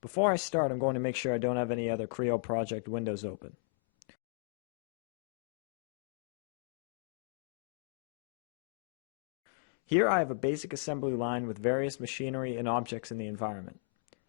Before I start, I'm going to make sure I don't have any other Creo project windows open. Here I have a basic assembly line with various machinery and objects in the environment.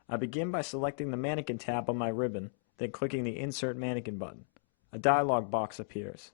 I begin by selecting the Manikin tab on my ribbon, then clicking the Insert Manikin button. A dialog box appears.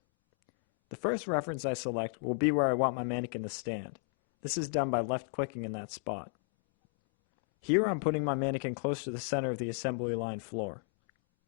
The first reference I select will be where I want my Manikin to stand. This is done by left-clicking in that spot. Here I'm putting my Manikin close to the center of the assembly line floor.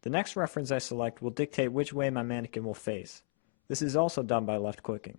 The next reference I select will dictate which way my Manikin will face. This is also done by left-clicking.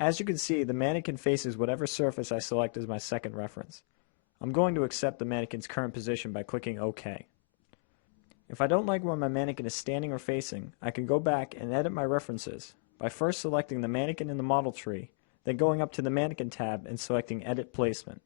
As you can see, the Manikin faces whatever surface I select as my second reference. I'm going to accept the Manikin's current position by clicking OK. If I don't like where my Manikin is standing or facing, I can go back and edit my references by first selecting the Manikin in the model tree, then going up to the Manikin tab and selecting Edit Placement.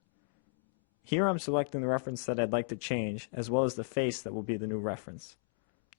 Here I'm selecting the reference that I'd like to change, as well as the face that will be the new reference.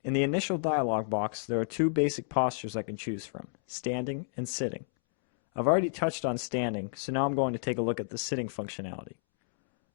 In the initial dialog box, there are two basic postures I can choose from, standing and sitting. I've already touched on standing, so now I'm going to take a look at the sitting functionality.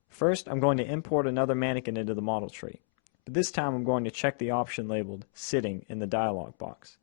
First, I'm going to import another Manikin into the model tree, but this time I'm going to check the option labeled Sitting in the dialog box.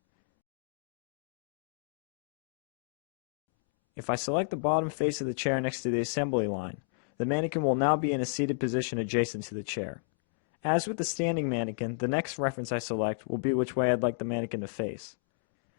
If I select the bottom face of the chair next to the assembly line, the Manikin will now be in a seated position adjacent to the chair. As with the standing Manikin, the next reference I select will be which way I'd like the Manikin to face.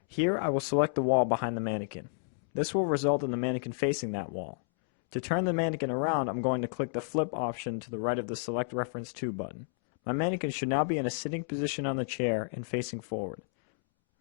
Here I will select the wall behind the Manikin. This will result in the Manikin facing that wall. To turn the Manikin around, I'm going to click the flip option to the right of the Select Reference To button. My Manikin should now be in a sitting position on the chair and facing forward.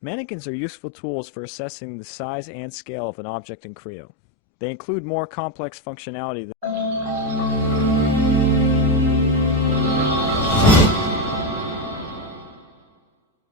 Manikins are useful tools for assessing the size and scale of an object in Creo. They include more complex functionality